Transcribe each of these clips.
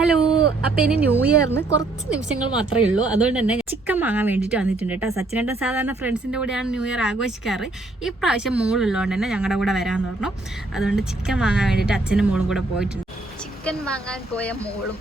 Hello, അപ്പോൾ ഇനി new ഇയറിന് കുറച്ച് നിമിഷങ്ങൾ മാത്രമേ ഉള്ളൂ. അതുകൊണ്ട് തന്നെ ചിക്കൻ വാങ്ങാൻ വേണ്ടിയിട്ട് വന്നിട്ടുണ്ട് കേട്ടോ. സച്ചിനേട്ടൻ സാധാരണ ഫ്രണ്ട്സിൻ്റെ കൂടെയാണ് ന്യൂ ഇയർ ആഘോഷിക്കാറ്. ഈ പ്രാവശ്യം മോളുള്ളതുകൊണ്ട് തന്നെ ഞങ്ങളുടെ കൂടെ വരാമെന്ന് പറഞ്ഞു. അതുകൊണ്ട് ചിക്കൻ വാങ്ങാൻ വേണ്ടിയിട്ട് അച്ഛനും മോളും കൂടെ പോയിട്ടുണ്ട്. ചിക്കൻ വാങ്ങാൻ പോയ മോളും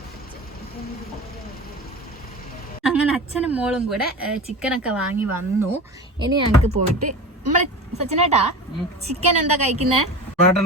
അങ്ങനെ അച്ഛനും മോളും കൂടെ ചിക്കനൊക്കെ വാങ്ങി വന്നു. ഇനി ഞങ്ങൾക്ക് പോയിട്ട് നമ്മളെ സച്ചിനേട്ടാ ചിക്കൻ എന്താ കഴിക്കുന്നേ? പൊറാട്ട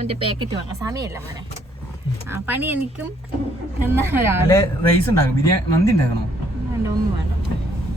മറ്റേ പാക്കറ്റ് വാങ്ങാം. സമയമില്ല മോനെ. പണി എനിക്കും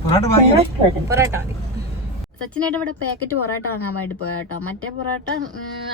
പൊറാട്ട മതി. സച്ചിനായിട്ട് ഇവിടെ പാക്കറ്റ് പൊറാട്ട വാങ്ങാൻ വേണ്ടി പോയാട്ടോ. മറ്റേ പൊറാട്ട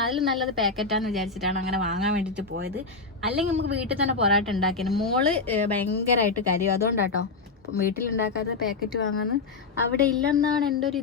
അതിൽ നല്ലത് പാക്കറ്റാന്ന് വിചാരിച്ചിട്ടാണ് അങ്ങനെ വാങ്ങാൻ വേണ്ടിയിട്ട് പോയത്. അല്ലെങ്കിൽ നമുക്ക് വീട്ടിൽ തന്നെ പൊറാട്ട ഉണ്ടാക്കിയത്. മോള് ഭയങ്കരമായിട്ട് കരയും. അതുകൊണ്ടാട്ടോ അപ്പം വീട്ടിലുണ്ടാക്കാത്ത പാക്കറ്റ് വാങ്ങാന്ന്. അവിടെ ഇല്ലെന്നാണ് എൻ്റെ ഒരു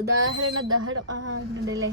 ഉദാഹരണം ഉണ്ടല്ലേ.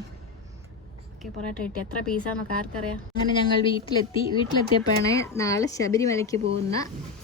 പൊറാട്ട കിട്ടി. എത്ര പീസാന്നൊക്കെ ആർക്കറിയാം. അങ്ങനെ ഞങ്ങൾ വീട്ടിലെത്തിയപ്പോഴാണ് നാളെ ശബരിമലയ്ക്ക് പോകുന്ന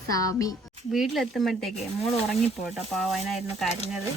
സ്വാമി. വീട്ടിലെത്തുമ്പോഴത്തേക്ക് മോൾ ഉറങ്ങിപ്പോട്ടോ. പാവം, അതിനായിരുന്നു കരഞ്ഞത്.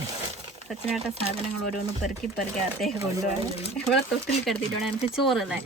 സച്ചിനാട്ട സാധനങ്ങൾ ഓരോന്ന് പെറുക്കി അകത്തേക്ക് കൊണ്ടുപോകണം. ഇവിടെ തൊട്ടിൽ കിടത്തിയിട്ടാണ് എനിക്ക് ചോറ് തന്നെ.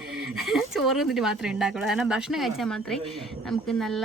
ചോറ് തിന്നിട്ട് മാത്രമേ ഉണ്ടാക്കുള്ളൂ. കാരണം ഭക്ഷണം കഴിച്ചാൽ മാത്രമേ നമുക്ക് നല്ല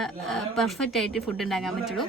പെർഫെക്റ്റ് ആയിട്ട് ഫുഡ് ഉണ്ടാക്കാൻ പറ്റുള്ളൂ.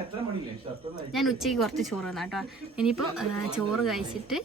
ഞാൻ ഉച്ചയ്ക്ക് കുറച്ച് ചോറ് തന്നാ കേട്ടോ. ഇനിയിപ്പോൾ ചോറ് കഴിച്ചിട്ട്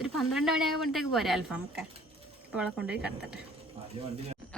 ഒരു 12 മണിയാകുമ്പോഴത്തേക്ക് പോരാ അൽഫാമൊക്കെ. ഇപ്പോൾ അവളെ കൊണ്ടുപോയി കിടത്തട്ടെ.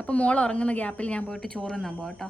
അപ്പോൾ മോൾ ഉറങ്ങുന്ന ഗ്യാപ്പിൽ ഞാൻ പോയിട്ട് ചോറ് തിന്നാൻ പോകാം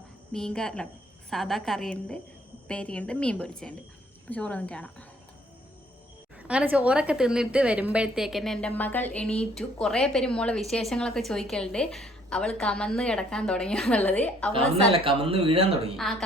കേട്ടോ. സാദാ കറിയുണ്ട്, ഉപ്പേരിയുണ്ട്, മീൻ പൊരിച്ചുണ്ട്. അപ്പോൾ ചോറൊന്നും കാണാം. അങ്ങനെ ചോറൊക്കെ തിന്നിട്ട് വരുമ്പോഴത്തേക്ക് തന്നെ എൻ്റെ മകൾ എണീറ്റു. കുറേ പേര് മോളെ വിശേഷങ്ങളൊക്കെ ചോദിക്കലുണ്ട്. അവൾ കമന്ന് കിടക്കാൻ തുടങ്ങിയെന്നുള്ളത്.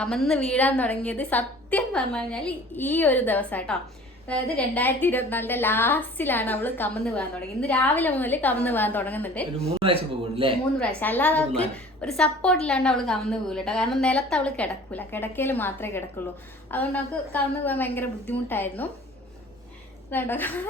കമന്ന് വീഴാൻ തുടങ്ങിയത് സത്യം പറഞ്ഞു കഴിഞ്ഞാൽ ഈ ഒരു ദിവസം കേട്ടോ. അതായത് 2024 ലാസ്റ്റിലാണ് അവള് കമന്ന് പോകാൻ തുടങ്ങി. ഇന്ന് രാവിലെ മുതൽ കമന്ന് പോകാൻ തുടങ്ങുന്നുണ്ട്. 3 പ്രാവശ്യം. അല്ലാതെ അവൾക്ക് ഒരു സപ്പോർട്ടില്ലാണ്ട് അവള് കമന്ന് പോകില്ല കേട്ടോ. കാരണം നിലത്ത് അവള് കിടക്കൂല, കിടക്കയിൽ മാത്രമേ കിടക്കുള്ളൂ. അതുകൊണ്ട് അവൾക്ക് കമന്ന് പോകാൻ ഭയങ്കര ബുദ്ധിമുട്ടായിരുന്നു.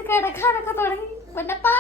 കിടക്കാനൊക്കെ തുടങ്ങി. പൊന്നപ്പാ,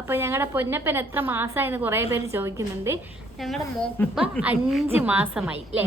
അപ്പൊ ഞങ്ങളുടെ പൊന്നപ്പൻ എത്ര മാസമായെന്ന് കുറെ പേര് ചോദിക്കുന്നുണ്ട്. ഞങ്ങളുടെ മോക്കിപ്പം 5 മാസമായി അല്ലേ?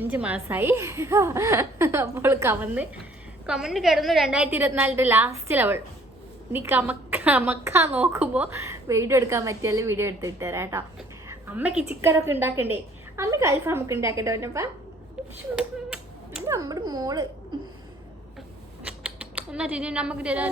5 മാസമായി. അപ്പോൾ കമന്ന് കിടന്നു. 2024 ലാസ്റ്റിൽ അവൾ നീ കമക്കാൻ നോക്കുമ്പോൾ വീഡിയോ എടുക്കാൻ പറ്റിയാലും വീഡിയോ എടുത്തിട്ട് തരാം കേട്ടോ. അമ്മയ്ക്ക് ചിക്കനൊക്കെ ഉണ്ടാക്കണ്ടേ? അമ്മയ്ക്ക് അൽഫാമൊക്കെ ഉണ്ടാക്കണ്ടേ പൊന്നപ്പാ? നമ്മുടെ മോള് എന്നാ നമുക്ക് തരാൻ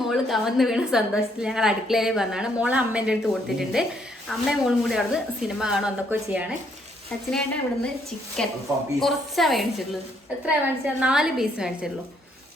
മോള് കമന്ന് വീണ സന്തോഷത്തിൽ ഞങ്ങൾ അടുക്കളയിൽ വന്നാണ്. മോളെ അമ്മേൻ്റെ അടുത്ത് കൊടുത്തിട്ടുണ്ട്. അമ്മയും മോളും കൂടി അവിടുന്ന് സിനിമ കാണും, എന്തൊക്കെ ചെയ്യാണ്. സച്ചിനേട്ടൻ ഇവിടുന്ന് ചിക്കൻ കുറച്ചാ മേടിച്ചിട്ടുള്ളൂ. എത്രയാ മേടിച്ചാൽ? 4 പീസ് മേടിച്ചിട്ടുള്ളൂ.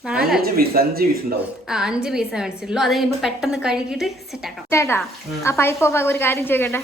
5 പീസ് മേടിച്ചിട്ടുള്ളൂ. അത് കഴിയുമ്പോ പെട്ടെന്ന് കഴുകിയിട്ട് സെറ്റ് ആക്കാം. ചേട്ടാ, ആ പൈപ്പൊക്കെ ഒരു കാര്യം ചെയ്യട്ടെ.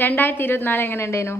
2024 എങ്ങനെ ഉണ്ടായിരുന്നു?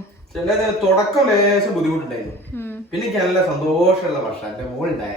തുടക്കം ലേശം ബുദ്ധിമുട്ടുണ്ടായിരുന്നു. പിന്നെ നല്ല സന്തോഷമുള്ള വർഷം. എന്റെ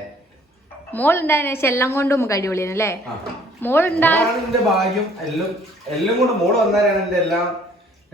മോളുണ്ടായതിനു ശേഷം എല്ലാം കൊണ്ടും നമുക്ക് അടിപൊളിയാണ് അല്ലേ? മോളുണ്ടായ ഭാഗ്യം എല്ലാം കൊണ്ട് മോള് വന്നാലാണ് എന്റെ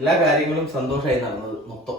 എല്ലാ കാര്യങ്ങളും സന്തോഷമായി നടന്നത്. മൊത്തം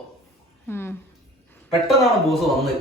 പെട്ടെന്നാണ് ബോസ് വന്നത്.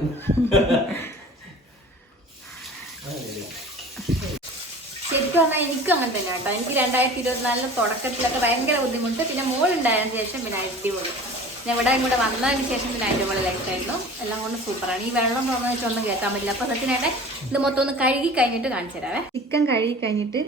ശരിക്കും പറഞ്ഞാൽ എനിക്കും അങ്ങനെ തന്നെ കേട്ടോ. എനിക്ക് 2024 തുടക്കത്തിലൊക്കെ ഭയങ്കര ബുദ്ധിമുട്ട്. പിന്നെ മോളുണ്ടായതിനു ശേഷം പിന്നെ അടിപൊളി. ഞാൻ ഇവിടെ ഇങ്ങോട്ട് വന്നതിന് ശേഷം പിന്നെ അടിപൊളി ലൈഫായിരുന്നു. എല്ലാം കൊണ്ട് സൂപ്പറാണ്. ഈ വെള്ളം തുറന്നു വെച്ചൊന്നും കേൾക്കാൻ പറ്റില്ല. അപ്പോൾ സത്യനായിട്ട് ഇത് മൊത്തം ഒന്ന് കഴുകി കഴിഞ്ഞിട്ട് കാണിച്ചു തരാവേ. ചിക്കൻ കഴുകി കഴിഞ്ഞിട്ട്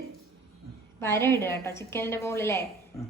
വര ഇടുക കേട്ടോ. ചിക്കൻ്റെ മുകളിലേ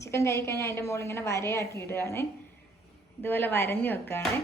ചിക്കൻ കഴുകി കഴിഞ്ഞാൽ അതിൻ്റെ മുകളിൽ ഇങ്ങനെ വരയാക്കി ഇടുകയാണ്. ഇതുപോലെ വരഞ്ഞു വെക്കുകയാണ്.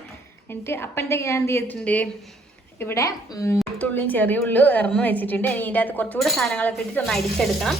എന്നിട്ട് അപ്പൻ്റെ ഞാൻ എന്ത് ചെയ്തിട്ടുണ്ട്, ഇവിടെ തുള്ളിയും ചെറിയ ഉള്ളി ഇറന്ന് വെച്ചിട്ടുണ്ട്. ഇനി ഇതിൻ്റെ അകത്ത് കുറച്ചുകൂടെ സാധനങ്ങളൊക്കെ ഇട്ടിട്ട് ഒന്ന് അടിച്ചെടുക്കണം.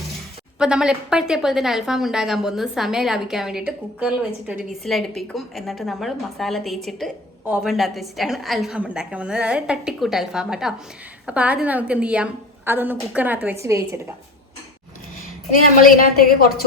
അപ്പോൾ നമ്മൾ എപ്പോഴത്തെ പോലെ തന്നെ അൽഫാം ഉണ്ടാക്കാൻ പോകുന്നത് സമയം ലാഭിക്കാൻ വേണ്ടിയിട്ട് കുക്കറിൽ വെച്ചിട്ട് ഒരു വിസിലടുപ്പിക്കും. എന്നിട്ട് നമ്മൾ മസാല തേച്ചിട്ട് ഓവൻ്റെ അകത്ത് വെച്ചിട്ടാണ് അൽഫാം ഉണ്ടാക്കാൻ പോകുന്നത്. അതായത് തട്ടിക്കൂട്ട് അൽഫാം കേട്ടോ. അപ്പോൾ ആദ്യം നമുക്ക് എന്ത് ചെയ്യാം, അതൊന്ന് കുക്കറിനകത്ത് വെച്ച് വേവിച്ചെടുക്കാം. ഇനി നമ്മൾ ഇതിനകത്തേക്ക് കുറച്ച്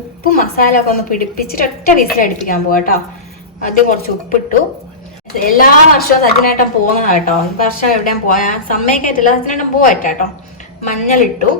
ഉപ്പ് മസാല ഒക്കെ ഒന്ന് പിടിപ്പിച്ചിട്ട് ഒറ്റ വിസിലടുപ്പിക്കാൻ പോകാം കേട്ടോ. ആദ്യം കുറച്ച് ഉപ്പിട്ടു. എല്ലാ വർഷവും സച്ചിനേട്ടൻ പോകുന്നതാണ് കേട്ടോ. ഈ വർഷം എവിടെയും പോയാൽ സമ്മതിക്കായിട്ടില്ല. സച്ചിനേട്ടൻ പോവാറ്റ കേട്ടോ. മഞ്ഞളിട്ടു,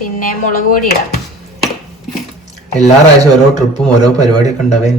പിന്നെ മുളക് പൊടി ഇടാം. എല്ലാ പ്രാവശ്യം ഓരോ ട്രിപ്പും ഓരോ പരിപാടിയൊക്കെ ഉണ്ടാവേ.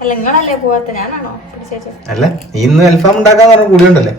അല്ല, നിങ്ങളല്ലേ പോവാത്ത, ഞാനാണോ പിടിച്ചേച്ചോ? അല്ല, ഇന്ന് അൽഫാം ഉണ്ടാക്കാൻ കൂടിയുണ്ടല്ലേ.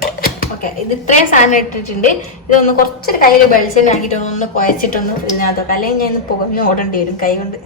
ഓക്കെ, ഇത് ഇത്രയും സാധനം ഇട്ടിട്ടുണ്ട്. ഇതൊന്ന് കുറച്ചൊരു കയ്യിൽ വെളിച്ചെണ്ണ ആക്കിയിട്ട് ഒന്ന് കുഴച്ചിട്ടൊന്ന് ഇതിനകത്തൊക്കെ, അല്ലെങ്കിൽ ഞാൻ ഇന്ന് പുകഞ്ഞ് ഓടേണ്ടി വരും കൈ കൊണ്ട്.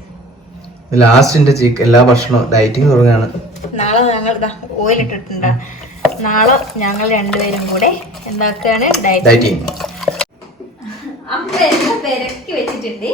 ലാസ്റ്റിന്റെ എല്ലാ ഭക്ഷണവും ഡയറ്റിങ് തുടങ്ങാണ്. നാളെ ഞങ്ങൾ ഓയിൽ ഇട്ടിട്ടുണ്ട്. നാളെ ഞങ്ങൾ രണ്ടുപേരും കൂടെ എന്താക്കുകയാണ് ഡയറ്റിങ്. അമ്മ എല്ലാം പെരക്കി വെച്ചിട്ടുണ്ട്.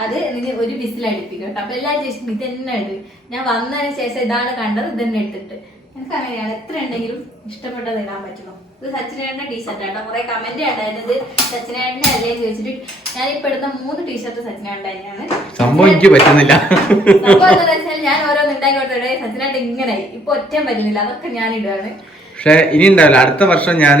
അത് ഇതിന് ഒരു വിസിലടിപ്പിക്കും കേട്ടോ. അപ്പൊ എല്ലാവരും ചോദിച്ചിട്ടുണ്ട് ഇത് തന്നെ ഉണ്ട്. ഞാൻ വന്നതിന് ശേഷം ഇതാണ് കണ്ടത്, ഇത് തന്നെ ഇട്ടിട്ട്. എനിക്ക് അങ്ങനെയാണ്, എത്ര ഉണ്ടെങ്കിലും ഇഷ്ടപ്പെട്ടത് ഇടാൻ പറ്റുള്ളൂ. ഇത് സച്ചിനേട്ടന്റെ ടീഷർട്ട് കേട്ടോ. കുറെ കമന്റ് ഉണ്ടായിരുന്നത് സച്ചിനേട്ടനെ അല്ലേ ചോദിച്ചിട്ട് ഞാനിപ്പോ എടുത്ത 3 ടീഷർട്ട് സച്ചിനേട്ടൻ തന്നെയാണ്. സംഭവം എനിക്ക് പറ്റുന്നില്ല. സംഭവം എന്താണെന്ന് വെച്ചാൽ ഞാൻ ഓരോന്ന് ഉണ്ടാക്കി കൊടുത്തിട്ട് സച്ചിനേട്ടൻ ഇങ്ങനെ ഇപ്പൊ ഒറ്റയും പറ്റുന്നില്ല. അതൊക്കെ ഞാൻ ഇടുകയാണ്. പക്ഷെ ഇനി ഉണ്ടാവില്ല, അടുത്ത വർഷം ഞാൻ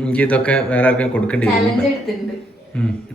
എനിക്ക് ഇതൊക്കെ വേറെ ആർക്കും കൊടുക്കേണ്ടി വരും.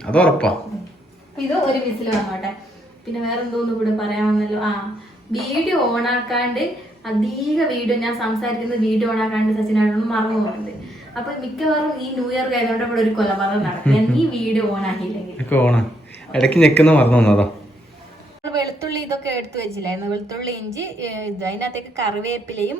അത് ഉറപ്പാ. ഇത് ഒരു വിസിൽ വന്നോട്ടെ. പിന്നെ വേറെ എന്തോന്ന് കൂടെ പറയാമെന്നല്ലോ. വീഡിയോ ഓണാക്കാണ്ട് അധിക വീഡിയോ ഞാൻ സംസാരിക്കുന്ന വീഡിയോ ഓണാക്കാണ്ട് സച്ചിനായിട്ടൊന്നും മറന്നു പോകുന്നുണ്ട്. അപ്പൊ മിക്കവാറും ഈ ന്യൂ ഇയർ കഴിഞ്ഞോണ്ട് ഇവിടെ ഒരു കൊലപാതകം നടക്കും ഈ വീഡിയോ ഓണാക്കിയില്ലെങ്കിൽ. ഇടയ്ക്ക് ഞെക്കുന്ന മറന്നു വന്നതോ. വെളുത്തുള്ളി ഇതൊക്കെ എടുത്തു വെച്ചില്ലായിരുന്നു. വെളുത്തുള്ളി, ഇഞ്ചി, ഇത് അതിനകത്തേക്ക് കറിവേപ്പിലയും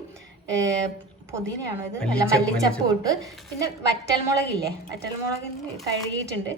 പുതിനയാണോ ഇത്, അല്ല മല്ലിച്ചപ്പും ഇട്ട്. പിന്നെ വറ്റൽമുളകില്ലേ, വറ്റൽമുളകിന് കഴുകിയിട്ടുണ്ട്.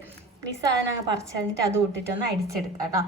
ഈ സാധനം അങ്ങ് പറിച്ചറിഞ്ഞിട്ട് അതും ഇട്ടിട്ടൊന്ന് അടിച്ചെടുക്കാം കേട്ടോ.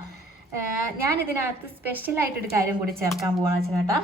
ഞാൻ ഇതിനകത്ത് സ്പെഷ്യലായിട്ടൊരു കാര്യം കൂടി ചേർക്കാൻ പോവാണ് വെച്ചാൽ കേട്ടോ.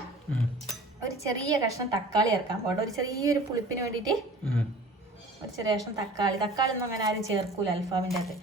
ഒരു ചെറിയ കഷ്ണം തക്കാളി ചേർക്കാൻ പോകട്ടെ. ഒരു ചെറിയൊരു പുളിപ്പിന് വേണ്ടിയിട്ട് ഒരു ചെറിയ കഷ്ണം തക്കാളി. ഒന്നും അങ്ങനെ ആരും ചേർക്കൂല അൽഫാമിൻ്റെ അകത്ത്.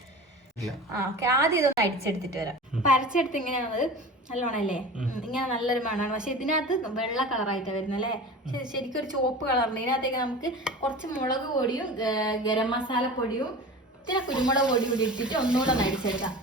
ഓക്കെ, ആദ്യം ഇതൊന്ന് അടിച്ചെടുത്തിട്ട് വരാം. അരച്ചെടുത്ത് ഇങ്ങനെയാണത് നല്ലോണം അല്ലേ, ഇങ്ങനെ നല്ലൊരു മണമാണ്. പക്ഷെ ഇതിനകത്ത് വെള്ള കളറായിട്ടാണ് വരുന്നത് അല്ലേ. പക്ഷെ ശരിക്കും ഒരു ചുവപ്പ് കളറുണ്ട്. ഇതിനകത്തേക്ക് നമുക്ക് കുറച്ച് മുളക് പൊടിയും ഗരം മസാല പൊടിയും പിന്നെ കുരുമുളക് പൊടി കൂടി ഇട്ടിട്ട് ഒന്നുകൂടെ ഒന്ന് അടിച്ചെടുക്കാം.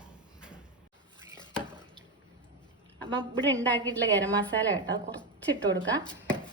അപ്പം ഇവിടെ ഉണ്ടാക്കിയിട്ടുള്ള ഗരം മസാല കേട്ടോ കുറച്ചിട്ട് കൊടുക്കാം.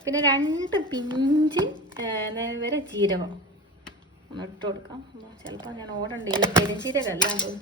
പിന്നെ 2 പിഞ്ച് വരെ ജീരകം ഒന്ന് ഇട്ട് കൊടുക്കാം. ചിലപ്പോൾ ഞാൻ ഓടണ്ടേ, പെരുംജീരകമല്ല തോന്നുന്നു.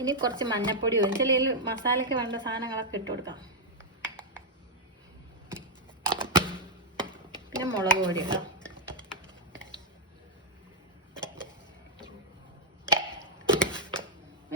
ഇനി കുറച്ച് മഞ്ഞപ്പൊടി വരും. ചില മസാലയ്ക്ക് വേണ്ട സാധനങ്ങളൊക്കെ ഇട്ട് കൊടുക്കാം. പിന്നെ മുളക് പൊടി ഇടാം.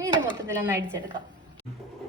ഇത് മൊത്തത്തിലൊന്ന് അടിച്ചെടുക്കാം.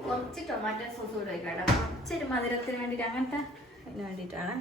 കുറച്ച് ടൊമാറ്റോ സോസ് കൂടെ വയ്ക്കാം. കുറച്ചൊരു മധുരത്തിന് വേണ്ടിയിട്ട്, അങ്ങനത്തെ അതിന് വേണ്ടിയിട്ടാണ്.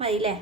മതിയില്ലേ?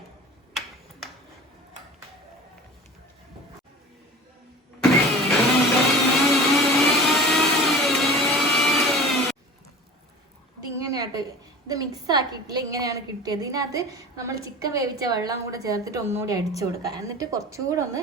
ഇതിങ്ങനെയായിട്ട് ഇത് മിക്സ് ആക്കിയിട്ടില്ല, ഇങ്ങനെയാണ് കിട്ടിയത്. ഇതിനകത്ത് നമ്മൾ ചിക്കൻ വേവിച്ച വെള്ളം കൂടെ ചേർത്തിട്ട് ഒന്നുകൂടി അടിച്ചു കൊടുക്കാം. എന്നിട്ട് കുറച്ചുകൂടെ ഒന്ന്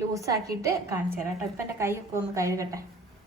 ലൂസാക്കിയിട്ട് കാണിച്ചു തരാം കേട്ടോ. ഇപ്പം എൻ്റെ കൈയൊക്കെ ഒന്ന് കഴുകട്ടെ.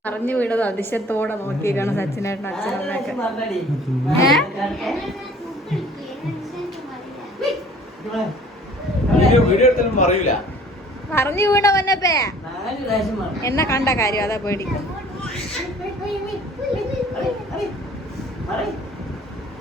പറഞ്ഞു വീണത് അതിശയത്തോടെ നോക്കിയേക്കാണ് സച്ചിനേട്ടൻ അച്ഛനമ്മയൊക്കെ. പറഞ്ഞു വീണ വന്നപ്പേ എന്നെ കണ്ട കാര്യം അതാ പേടിക്കും.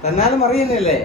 തന്നാലും അറിയുന്നില്ലേ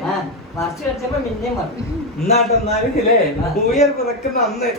എന്നാട്ടെന്നാലും ഇല്ലേ ന്യൂ ഇയർ പിറക്കുന്ന അന്ന്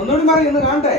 ഒന്നുകൂടി മാറി ഒന്ന് കാണട്ടെ.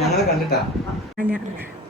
ഞങ്ങളെ കണ്ടിട്ടാ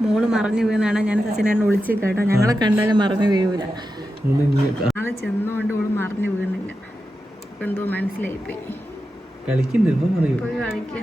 മോള് മറിഞ്ഞു വീണാണ്. ഞാൻ സച്ചിനേട്ടനെ വിളിച്ച് കേട്ടോ. ഞങ്ങളെ കണ്ടാലും മറിഞ്ഞു വീഴൂല. നാളെ ചെന്നുകൊണ്ട് ഓള് മറിഞ്ഞു വീണില്ല. അപ്പൊ എന്തോ മനസ്സിലായിപ്പോയി. പോയി കളിക്ക.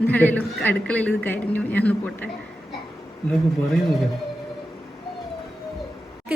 എന്തായാലും അടുക്കളയിൽ ഇത് കരിഞ്ഞു. ഞാൻ ഒന്ന് പോട്ടെ.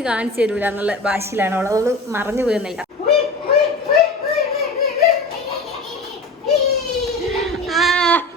കാണിച്ചു തരൂല എന്നുള്ള ഭാഷയിലാണ് അവള്. അവള് മറിഞ്ഞു വീഴുന്നില്ല.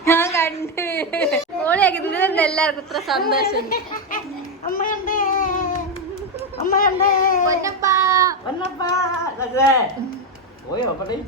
ഞാൻ കണ്ട് ഓളാക്കി എല്ലാവർക്കും ഇത്ര സന്തോഷം.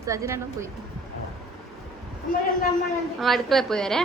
സജിനേട്ടൻ പോയി അടുക്കള പോയി വരെ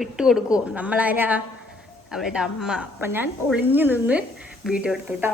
വിട്ടുകൊടുക്കുവോ നമ്മളാരാ അവളുടെ അമ്മ. അപ്പം ഞാൻ ഒളിഞ്ഞു നിന്ന് വീഡിയോ എടുത്തു കേട്ടോ.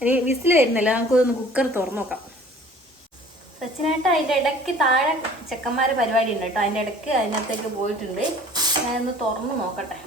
ഇനി വിസിൽ വരുന്നില്ല, നമുക്കൊന്ന് കുക്കർ തുറന്നു നോക്കാം. സച്ചിനേട്ട അതിൻ്റെ ഇടയ്ക്ക് താഴെ ചെക്കന്മാർ പരിപാടി ഉണ്ട് കേട്ടോ. അതിൻ്റെ ഇടയ്ക്ക് അതിനകത്തേക്ക് പോയിട്ടുണ്ട്. ഞാനൊന്ന് തുറന്നു നോക്കട്ടെ.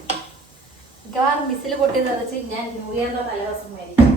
മിക്കവാറും വിസിൽ പൊട്ടി തെറിച്ച് ഞാൻ ന്യൂ ഇയറിൻ്റെ തലേദിവസം മേടിക്കും.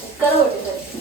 കുക്കർ പൊട്ടി തെറിച്ചു.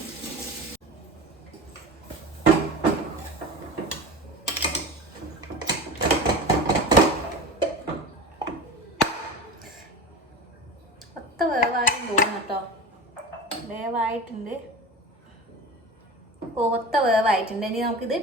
വേവായും തോന്നുന്നു കേട്ടോ. വേവായിട്ടുണ്ട്, ഒത്ത വേവായിട്ടുണ്ട്. ഇനി നമുക്കിത്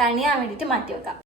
തണിയാൻ വേണ്ടിയിട്ട് മാറ്റി വെക്കാം.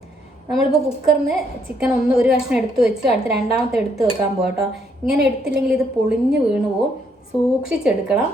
നമ്മളിപ്പോൾ കുക്കറിന് ചിക്കൻ ഒരു കഷ്ണം എടുത്ത് വെച്ച് അടുത്ത് രണ്ടാമത്തെ എടുത്ത് വെക്കാൻ പോകാം കേട്ടോ. ഇങ്ങനെ എടുത്തില്ലെങ്കിൽ ഇത് പൊളിഞ്ഞ് വീണ് പോവും. സൂക്ഷിച്ചെടുക്കണം.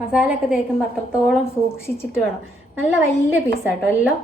മസാലയൊക്കെ തേക്കുമ്പോൾ അത്രത്തോളം സൂക്ഷിച്ചിട്ട് വേണം. നല്ല വലിയ പീസാട്ടോ. എല്ലാം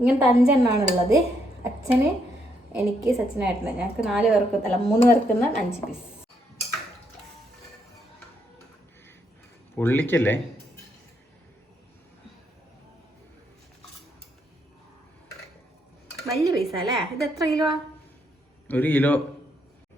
ഇങ്ങനത്തെ 5 എണ്ണമാണ് ഉള്ളത്. അച്ഛന് എനിക്ക് സച്ചിനായിട്ടുണ്ട്. ഞങ്ങൾക്ക് 4 പേർക്ക് അല്ല 3 പേർക്ക് 5 പീസ്. പൊള്ളിക്കല്ലേ? വലിയ പീസ അല്ലേ? ഇത് എത്ര കിലോ? 1 കിലോ.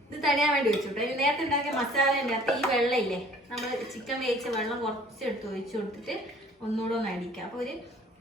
ഇത് തടയാൻ വേണ്ടി വെച്ചിട്ടു. നേരത്തെ ഉണ്ടാക്കിയ മസാലേൻ്റെ അകത്ത് ഈ വെള്ളം ഇല്ലേ, നമ്മൾ ചിക്കൻ വേവിച്ച വെള്ളം കുറച്ചെടുത്ത് ഒഴിച്ചു കൊടുത്തിട്ട് ഒന്നുകൂടെ ഒന്ന് അടിക്കുക. അപ്പോൾ ഒരു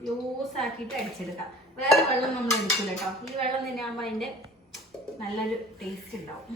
ലൂസ് ആക്കിയിട്ട് അടിച്ചെടുക്കാം. വേറെ വെള്ളം നമ്മൾ അടിക്കില്ല കേട്ടോ. ഈ വെള്ളം തന്നെ ആകുമ്പോൾ അതിൻ്റെ നല്ലൊരു ടേസ്റ്റ് ഉണ്ടാവും.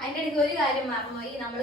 അതിൻ്റെ ഇടയ്ക്ക് ഒരു കാര്യം മറന്നുപോയി. നമ്മൾ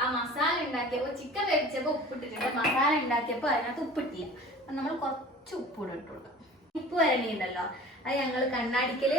ആ മസാല ഉണ്ടാക്കിയപ്പോൾ ചിക്കൻ വേവിച്ചപ്പോൾ ഉപ്പിട്ടിട്ടുണ്ട്. മസാല ഉണ്ടാക്കിയപ്പോൾ അതിനകത്ത് ഉപ്പിട്ടില്ല. അപ്പം നമ്മൾ കുറച്ച് ഉപ്പ് കൂടെ ഇട്ട് കൊടുക്കാം. ഉപ്പ് വരണുണ്ടല്ലോ, അത് ഞങ്ങൾ കണ്ണാടിക്കൽ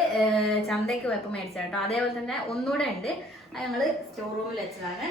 ചന്തയ്ക്ക് പോയപ്പോൾ മേടിച്ചാൽ കേട്ടോ. അതേപോലെ തന്നെ ഒന്നുകൂടെ ഉണ്ട്, അത് ഞങ്ങൾ സ്റ്റോർ റൂമിൽ വെച്ചതാണ്.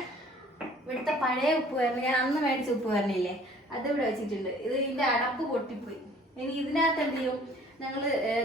ഇവിടുത്തെ പഴയ ഉപ്പ് വരണ, ഞാൻ അന്ന് മേടിച്ച ഉപ്പ് വരണില്ലേ, അത് ഇവിടെ വെച്ചിട്ടുണ്ട്. ഇതിൻ്റെ അടപ്പ് പൊട്ടിപ്പോയി. ഇനി ഇതിനകത്ത് എന്ത് ചെയ്യും, ഞങ്ങൾ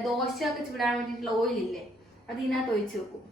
ദോശയൊക്കെ ചൂടാൻ വേണ്ടിയിട്ടുള്ള ഓയിലില്ലേ, അത് ഇതിനകത്ത് ഒഴിച്ച് വെക്കും.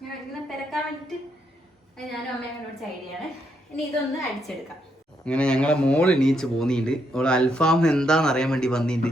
ഇങ്ങനെ തിരക്കാൻ വേണ്ടിയിട്ട് ഞാനും അമ്മയും കണ്ടുപിടിച്ച ഐഡിയ ആണ്. ഇനി ഇതൊന്ന് അടിച്ചെടുക്കാം. ഇങ്ങനെ ഞങ്ങളെ മോള് നീച്ച് പോന്നിണ്ട്. ഓള് അൽഫാം എന്താന്ന് അറിയാൻ വേണ്ടി വന്നിണ്ട്.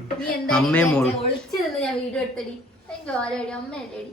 അമ്മയെ മോള് ഒളിച്ചു നിന്ന് ഞാൻ വീഡിയോ എടുത്തടി. അമ്മയല്ലേടി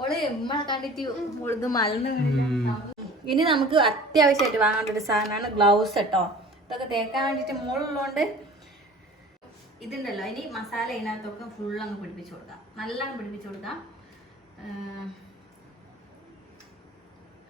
ഓള് നമ്മളെ കണ്ടിട്ട് ഇത് മലന്ന്. ഇനി നമുക്ക് അത്യാവശ്യമായിട്ട് വാങ്ങേണ്ട ഒരു സാധനമാണ് ഗ്ലൗസ് കേട്ടോ. ഇതൊക്കെ തേക്കാൻ വേണ്ടിയിട്ട് മോളുള്ളതുകൊണ്ട് ഇതുണ്ടല്ലോ. ഇനി മസാല ഇതിനകത്തൊക്കെ ഫുൾ അങ്ങ് പിടിപ്പിച്ചു കൊടുക്കാം, നല്ലോണം പിടിപ്പിച്ചു കൊടുക്കാം.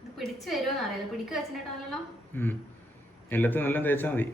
ഇത് പിടിച്ചു വരുമോന്ന് അറിയില്ല, പിടിക്കുക വെച്ചിട്ടുണ്ടല്ലോ. എല്ലാത്തും നല്ല തേച്ചാൽ മതി.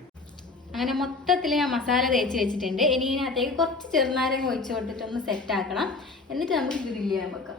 അങ്ങനെ മൊത്തത്തിൽ ഞാൻ മസാല തേച്ച് വെച്ചിട്ടുണ്ട്. ഇനി ഇതിനകത്തേക്ക് കുറച്ച് ചെറുനാരങ്ങ ഒഴിച്ച് കൊടുത്തിട്ട് ഒന്ന് സെറ്റ് ആക്കണം. എന്നിട്ട് നമുക്ക് ഗ്രില്ല് ചെയ്യാൻ വെക്കാം.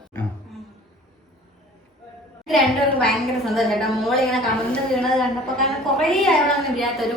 രണ്ടുപേർക്ക് ഭയങ്കര സന്തോഷം കേട്ടോ. മോളിങ്ങനെ കമന്ന് വീണത് കണ്ടപ്പോ, കാരണം കൊറേ ആയോളാണ് വീഴാത്തൊരു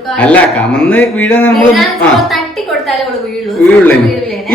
തട്ടി കൊടുത്താലേ അവള് വീഴുള്ളൂ.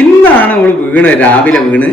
ഇന്നാണ് അവള് വീണ്, രാവിലെ വീണ്.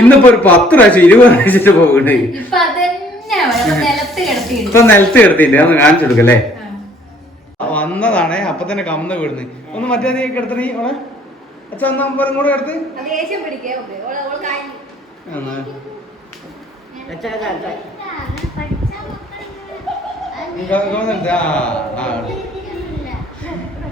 ഇന്നിപ്പോ ഒരു 10 പ്രാവശ്യം 20 പ്രാവശ്യം വീണ്. ഇപ്പൊ അതന്നെ നിലത്ത് കിടത്തി. ഇപ്പൊ നിലത്ത് കിടത്തില്ല, ഒന്ന് കാണിച്ചു കൊടുക്കല്ലേ. വന്നതാണേ, അപ്പൊ തന്നെ കമന്ന് വീഴുന്നു. ഒന്ന് മറ്റേ കിടത്തണീ ഓളെ അച്ഛൻ ഒന്നും കൂടെ കിടത്ത്.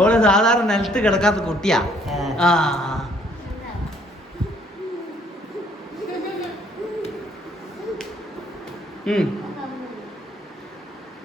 ഓള് സാധാരണ നിലത്ത് കിടക്കാത്ത കുട്ടിയാ.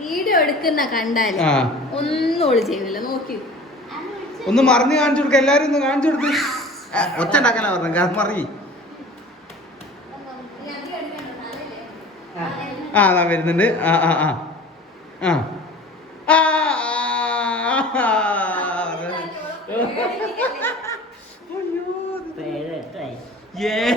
വീഡിയോ എടുക്കുന്ന കണ്ടാല് ഒന്നും ഓള് ചെയ്യില്ല. നോക്കി ഒന്ന് മറിഞ്ഞ് കാണിച്ചു കൊടുക്ക, എല്ലാരും ഒന്ന് കാണിച്ചു കൊടുത്ത്. ഒച്ച ഉണ്ടാക്കാനാ പറഞ്ഞു മറി. വരുന്നുണ്ട്.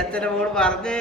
അച്ഛനെ മോള് പറഞ്ഞേ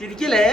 ചിരിക്കല്ലേ.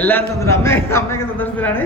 എല്ലാരും സന്തോഷം. അമ്മയൊക്കെ സന്തോഷത്തിലാണ്.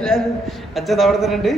എല്ലാരും അച്ഛൻ അവിടെ തന്നെ ഉണ്ട്.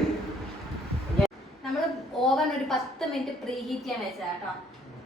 നമ്മള് ഓവൻ ഒരു 10 മിനിറ്റ് പ്രീ ഹീറ്റ് ചെയ്യാൻ വെച്ചാ കേട്ടോ.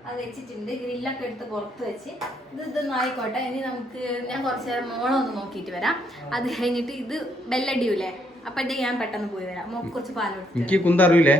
അത് വെച്ചിട്ടുണ്ട്. ഗ്രില്ലൊക്കെ എടുത്ത് പുറത്ത് വെച്ച് ഇതൊന്നും ആയിക്കോട്ടെ. ഇനി നമുക്ക് ഞാൻ കുറച്ച് നേരം മോളെ ഒന്ന് നോക്കിയിട്ട് വരാം. അത് കഴിഞ്ഞിട്ട് ഇത് ബെല്ലടിയൂലേ, അപ്പോഴത്തേക്ക് ഞാൻ പെട്ടെന്ന് പോയി വരാം. മോക്ക് കുറച്ച് പാൽ കൊടുത്തു. എനിക്ക് കുന്തറിയൂലേ,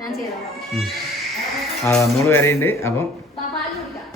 ഞാൻ ചെയ്തോളാം. മോള് വരെയുണ്ട്. അപ്പം പാൽ കുടിക്കാം.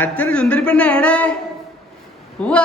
അച്ഛന് ചുന്ദരിപ്പെണ്ണ ഏടേ പോവാ.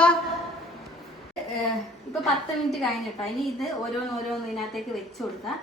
ഇപ്പൊ 10 മിനിറ്റ് കഴിഞ്ഞിട്ടോ. ഇനി ഇത് ഓരോന്നോരോന്ന് ഇതിനകത്തേക്ക് വെച്ചു കൊടുക്കാം.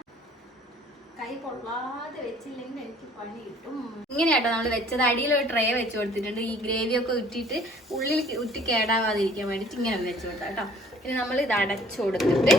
കൈ പൊള്ളാതെ വെച്ചില്ലെങ്കിൽ എനിക്ക് പണി കിട്ടും. ഇങ്ങനെയാട്ടോ നമ്മൾ വെച്ചത്. അടിയിൽ ഒരു ട്രേ വെച്ച് കൊടുത്തിട്ടുണ്ട്. ഈ ഗ്രേവിയൊക്കെ ഉറ്റിട്ട് ഉള്ളിൽ ഉറ്റി കേടാവാതിരിക്കാൻ വേണ്ടിയിട്ട് ഇങ്ങനെ വെച്ച് കൊടുത്താം കേട്ടോ. ഇനി നമ്മൾ ഇത് അടച്ചു കൊടുത്തിട്ട്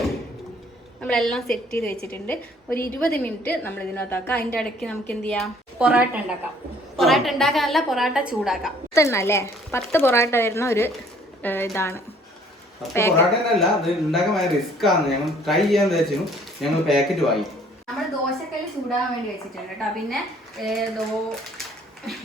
നമ്മളെല്ലാം സെറ്റ് ചെയ്ത് വെച്ചിട്ടുണ്ട്. ഒരു 20 മിനിറ്റ് നമ്മൾ ഇതിനകത്താക്കാം. അതിൻ്റെ ഇടയ്ക്ക് നമുക്ക് എന്ത് ചെയ്യാം, പൊറോട്ട ഉണ്ടാക്കാം. പൊറോട്ട ഉണ്ടാക്കാനല്ല, പൊറോട്ട ചൂടാക്കാം. 10 അല്ലേ, 10 പൊറോട്ട വരുന്ന ഒരു ഇതാണ്. നമ്മൾ ദോശക്കല്ല് ചൂടാൻ വേണ്ടി വെച്ചിട്ടുണ്ട് കേട്ടോ. പിന്നെ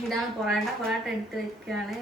ഇതാണ് പൊറോട്ട. പൊറോട്ട എടുത്ത് വെക്കുകയാണ്.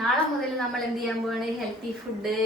നാളെ മുതൽ നമ്മൾ എന്ത് ചെയ്യാൻ പോവാണ്, ഹെൽത്തി ഫുഡ്,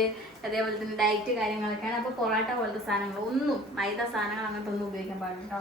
അതേപോലെ തന്നെ ഡയറ്റ് കാര്യങ്ങളൊക്കെയാണ്. അപ്പോൾ പൊറോട്ട പോലത്തെ സാധനങ്ങൾ ഒന്നും, മൈദ സാധനങ്ങൾ അങ്ങനത്തെ ഒന്നും ഉപയോഗിക്കാൻ പാടില്ല കേട്ടോ.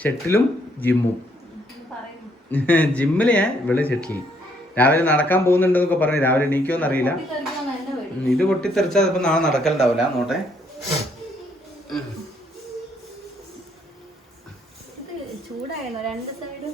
ഷട്ടിലും ജിമ്മും. ജിമ്മില് ഞാൻ ഇവിടെ ഷട്ടിൽ രാവിലെ നടക്കാൻ പോകുന്നുണ്ടെന്നൊക്കെ പറഞ്ഞു. രാവിലെ എണീക്കുമെന്ന് അറിയില്ല. ഇത് പൊട്ടിത്തെറിച്ചാൽ ഇപ്പൊ നാളെ നടക്കലുണ്ടാവില്ല. നോട്ടെ. ചൂടായിരുന്നു 2 സൈഡും.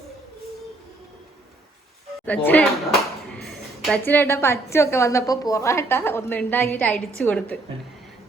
സച്ചിനേട്ട പച്ചൊക്കെ വന്നപ്പോ പൊറാട്ട ഒന്ന് ഉണ്ടാക്കിയിട്ട് അടിച്ചു കൊടുത്ത്.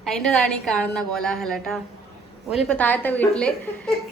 അതിൻ്റെതാണ് ഈ കാണുന്ന കോലാഹലം കേട്ടോ. ഓലിപ്പോ താഴത്തെ വീട്ടില്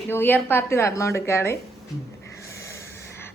ന്യൂ ഇയർ പാർട്ടി നടന്നുകൊടുക്കാണ്.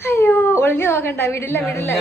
അയ്യോ ഒളിഞ്ഞു നോക്കണ്ട, വിടില്ല വിടില്ല.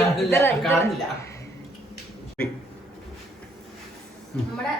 നമ്മുടെ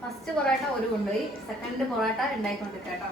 ഫസ്റ്റ് പൊറോട്ട ഒരു കൊണ്ടുപോയി, സെക്കൻഡ് പൊറോട്ട ഉണ്ടായിക്കൊണ്ടിരിക്കട്ടോ.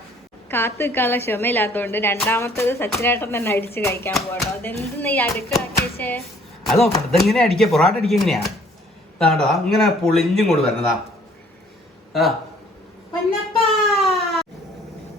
കാത്തു നിൽക്കാനുള്ള ക്ഷമയില്ലാത്തതുകൊണ്ട് രണ്ടാമത്തത് സച്ചിനേട്ടൻ തന്നെ അടിച്ച് കഴിക്കാൻ പോകട്ടോ. അതെന്തെന്ന് ഈ അടുക്കളാക്കി വെച്ചേ? അതോ ഇതെങ്ങനെ അടിക്കുക, പൊറോട്ട അടിക്കുക എങ്ങനെയാ? അതാണ്ടോ ഇങ്ങനെ പൊളിഞ്ഞും കൊണ്ട് വരണതാ.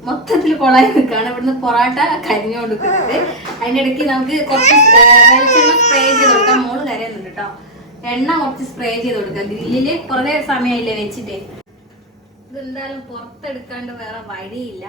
മൊത്തത്തിൽ കൊളായി നിൽക്കാണ്. ഇവിടുന്ന് പൊറോട്ട കരിഞ്ഞു കൊടുക്കുന്നത്. അതിന്റെ ഇടയ്ക്ക് നമുക്ക് കുറച്ച് വെളിച്ചെണ്ണ സ്പ്രേ ചെയ്ത് കൊടുക്കാം. മോള് കരയുന്നുണ്ട് കേട്ടോ. എണ്ണ കുറച്ച് സ്പ്രേ ചെയ്ത് കൊടുക്കാം. ഗ്രില്ലില് കുറേ സമയമില്ലേ വെച്ചിട്ട്. ഇതെന്തായാലും പുറത്തെടുക്കാണ്ട് വേറെ വഴിയില്ല.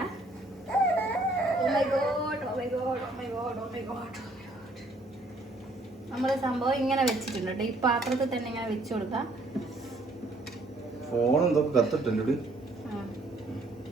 നമ്മള് സംഭവം ഇങ്ങനെ വെച്ചിട്ടുണ്ട് കേട്ടോ. ഈ പാത്രത്തിൽ തന്നെ ഇങ്ങനെ വെച്ചു കൊടുക്കാം.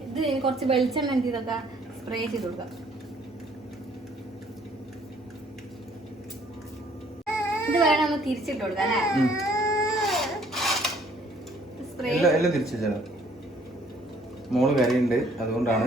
ഇത് കുറച്ച് വെളിച്ചെണ്ണ എന്ത് ചെയ്തൊക്കെ സ്പ്രേ ചെയ്ത് കൊടുക്കാം. ഇത് വേണം ഒന്ന് തിരിച്ചിട്ട് കൊടുക്കാം അല്ലേ? സ്പ്രേ എല്ലാം തിരിച്ചു മോള് കരയുണ്ട്, അതുകൊണ്ടാണ്.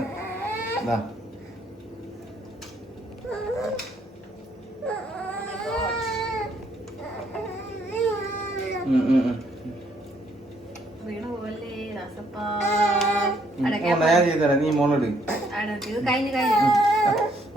ഞാൻ ചെയ്തരാ, നീ മോളോട്.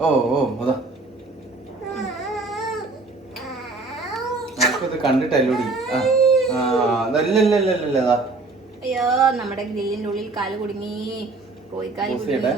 ഓ ഓ അതാ നമുക്കിത് കണ്ടിട്ടല്ലോടി. അതല്ലല്ലല്ലല്ലതാ. അയ്യോ നമ്മുടെ ഗ്രില്ലിന്റെ ഉള്ളിൽ കാല് കുടുങ്ങി, കോഴിക്കാല് കുടുങ്ങി.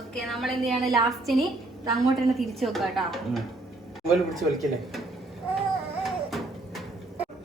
ഓക്കെ, നമ്മൾ എന്ത് ചെയ്യാണ് ലാസ്റ്റിന് അങ്ങോട്ട് തന്നെ തിരിച്ചു വെക്കാട്ടോ.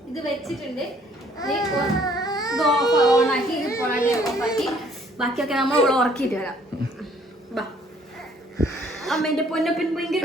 ഇത് വെച്ചിട്ടുണ്ട്. ഓണാക്കി ഇത് പൊറാട്ട ഓഫാക്കി ബാക്കിയൊക്കെ നമ്മൾ ഇവിടെ ഉറക്കിയിട്ട് വരാം. അമ്മേന്റെ പൊന്നപ്പൻ ഭയങ്കര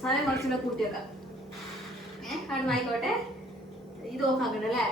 സാധനം കുറച്ചുകൂടെ കൂട്ടി വെക്കാം. ആയിക്കോട്ടെ. ഇത് ഓഫാക്കട്ടെ അല്ലേ?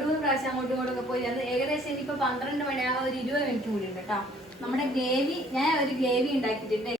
2 പ്രാവശ്യം അങ്ങോട്ടും ഇങ്ങോട്ടൊക്കെ പോയി വന്ന് ഏകദേശം ഇനിയിപ്പോ 12 മണിയാകാൻ ഒരു 20 മിനിറ്റ് കൂടി ഉണ്ട് കേട്ടോ. നമ്മുടെ ഗ്രേവി, ഞാൻ ഒരു ഗ്രേവി ഉണ്ടാക്കിയിട്ടുണ്ട്.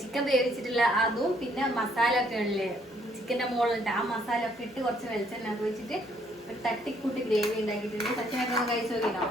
ചിക്കൻ വേവിച്ചിട്ടുള്ള അതും പിന്നെ മസാല ഒക്കെ ഉള്ളേ ചിക്കന്റെ മുകളിലുണ്ട്. ആ മസാല ഒക്കെ ഇട്ട് കുറച്ച് വെളിച്ചെണ്ണ ഒക്കെ വെച്ചിട്ട് ഒരു തട്ടിക്കൂട്ടി ഗ്രേവി ഉണ്ടാക്കിയിട്ടുണ്ട്. സച്ചിനേട്ടൻ കഴിച്ചു നോക്കിയോ?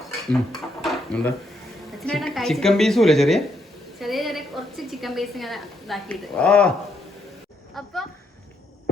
ചിക്കൻ പീസും ചെറിയ ചെറിയ ചെറിയ കുറച്ച് ചിക്കൻ പീസ് ഇങ്ങനെ ഇതാക്കിയിട്ട്. അപ്പൊ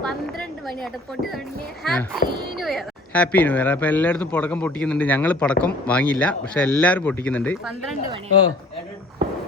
12 മണിയായിട്ട് പൊട്ടി തുടങ്ങി. Happy new year. Happy new year. അപ്പൊ എല്ലായിടത്തും പടക്കം പൊട്ടിക്കുന്നുണ്ട്. ഞങ്ങൾ പടക്കം വാങ്ങിയില്ല, പക്ഷെ എല്ലാരും പൊട്ടിക്കുന്നുണ്ട്. 12 മണി. ഓ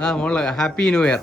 ആ മോളെ ഹാപ്പി ന്യൂ ഇയർ.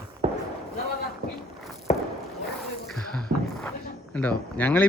ഉണ്ടോ? ഞങ്ങൾ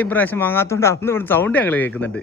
ഈ പ്രാവശ്യം വാങ്ങാത്തോണ്ട് അന്ന് ഇവിടെ സൗണ്ട് ഞങ്ങൾ കേൾക്കുന്നുണ്ട്.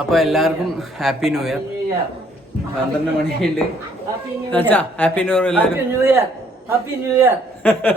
അപ്പൊ എല്ലാവർക്കും ഹാപ്പി ന്യൂ ഇയർ. 12 മണിയുണ്ട്. ഹാപ്പി ന്യൂ ഇയർ എല്ലാവരും. Happy new year.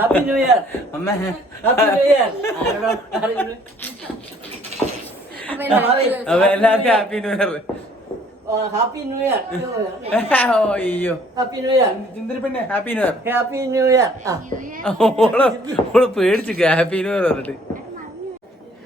Happy new year. അമ്മ ഹാപ്പി ന്യൂ ഇയർ. അപ്പൊ എല്ലാവർക്കും happy new year. Happy new year. അയ്യോ ഹാപ്പി ന്യൂ ഇയർ. ചിന്തിരിപ്പന്നെ happy new year. Happy new year. ഓള് പേടിച്ചു ഹാപ്പി ന്യൂ ഇയർ പറഞ്ഞിട്ട്.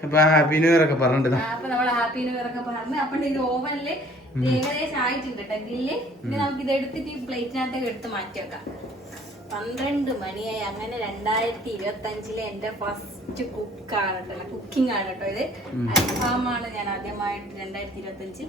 അപ്പൊ ഹാപ്പി ന്യൂ ഇയർ ഒക്കെ പറഞ്ഞിട്ട് അപ്പൊ നമ്മള് ഹാപ്പി ന്യൂ ഇയർ ഒക്കെ പറഞ്ഞു. അപ്പൊ ഇത് ഓവനില് ഏകദേശം ആയിട്ടുണ്ട് കേട്ടോ ഗ്രില്ല്. ഇനി നമുക്ക് ഇത് എടുത്തിട്ട് ഈ പ്ലേറ്റിനകത്തേക്ക് എടുത്ത് മാറ്റി വെക്കാം. 12 മണിയായി. അങ്ങനെ 2025 എന്റെ ഫസ്റ്റ് കുക്കിംഗ് ആണ് കേട്ടോ ഇത്. അൽഫാമാണ് ഞാൻ ആദ്യമായിട്ട് 2025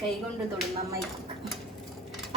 കൈകൊണ്ട് തൊടുന്ന അമ്മ കുക്ക്.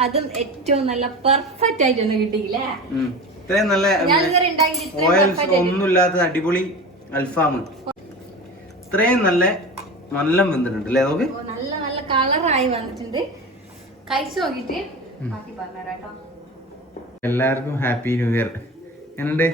അതും ഏറ്റവും നല്ല പെർഫെക്റ്റ് ആയിട്ടൊന്നും കിട്ടിയില്ലേ? ഞാൻ ഇതുവരെ ഉണ്ടാക്കിയിട്ട് ഒന്നുമില്ലാത്ത അടിപൊളി അൽഫാം. ഇത്രയും നല്ല വെന്തിട്ടുണ്ട് അല്ലേ? നോക്ക്, നല്ല നല്ല കളറായി വന്നിട്ടുണ്ട്. കഴിച്ചു നോക്കിട്ട് ബാക്കി പറഞ്ഞുതരാം കേട്ടോ. എല്ലാവർക്കും ഹാപ്പി ന്യൂ ഇയർ. എന്നുണ്ട്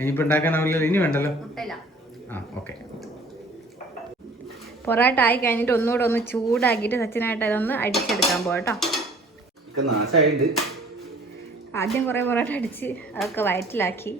ഇനിയിപ്പോ ഉണ്ടാക്കാനാവില്ലല്ലോ? ഇനി വേണ്ടല്ലോ. ആ ഓക്കെ. പൊറോട്ട ആയി കഴിഞ്ഞിട്ട് ഒന്നുകൂടെ ഒന്ന് ചൂടാക്കിയിട്ട് സച്ചിനായിട്ട് അതൊന്ന് അടിച്ചെടുക്കാൻ പോകട്ടോ. ആദ്യം കുറെ പൊറോട്ട അടിച്ച് അതൊക്കെ വയറ്റിലാക്കി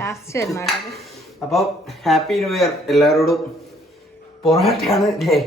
ലാസ്റ്റ് വരുന്ന കേട്ടോ. അപ്പൊ ഹാപ്പി ന്യൂ ഇയർ എല്ലാവരോടും. പൊറോട്ടയാണ് അല്ലേ?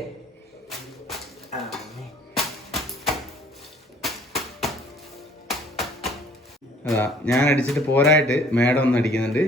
അതാ ഞാൻ അടിച്ചിട്ട് പോരായിട്ട് മേഡം ഒന്ന് അടിക്കുന്നുണ്ട്.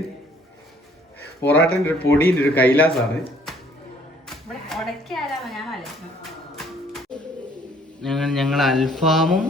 പൊറോട്ടൻ്റെ ഒരു പൊടിൻ്റെ ഒരു കൈലാസാണ്. ഞങ്ങൾ അൽഫാമും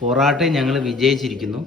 പൊറാട്ടയും ഞങ്ങൾ വിജയിച്ചിരിക്കുന്നു.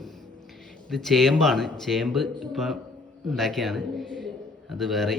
ഇത് ചേമ്പാണ്, ചേമ്പ് ഇപ്പം ഉണ്ടാക്കിയതാണ്. അത് വേറെ.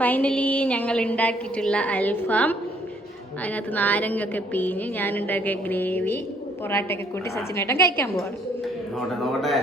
ഫൈനലി ഞങ്ങൾ ഉണ്ടാക്കിയിട്ടുള്ള അൽഫാം, അതിനകത്ത് നാരങ്ങയൊക്കെ പിഴിഞ്ഞ് ഞാൻ ഉണ്ടാക്കിയ ഗ്രേവി, പൊറാട്ടയൊക്കെ കൂട്ടി സച്ചിനേട്ടൻ കഴിക്കാൻ പോവാണ്. നോക്കട്ടെ.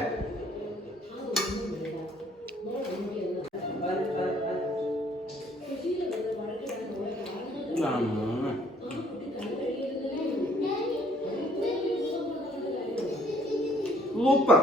സൂപ്പർ.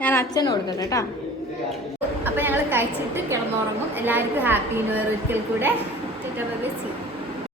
ഞാൻ അച്ഛന് കൊടുക്കട്ടെ കേട്ടോ. അപ്പൊ ഞങ്ങൾ കഴിച്ചിട്ട് കിടന്നുറങ്ങും. എല്ലാവർക്കും ഹാപ്പി ന്യൂ ഇയർ ഒരിക്കൽ കൂടെ.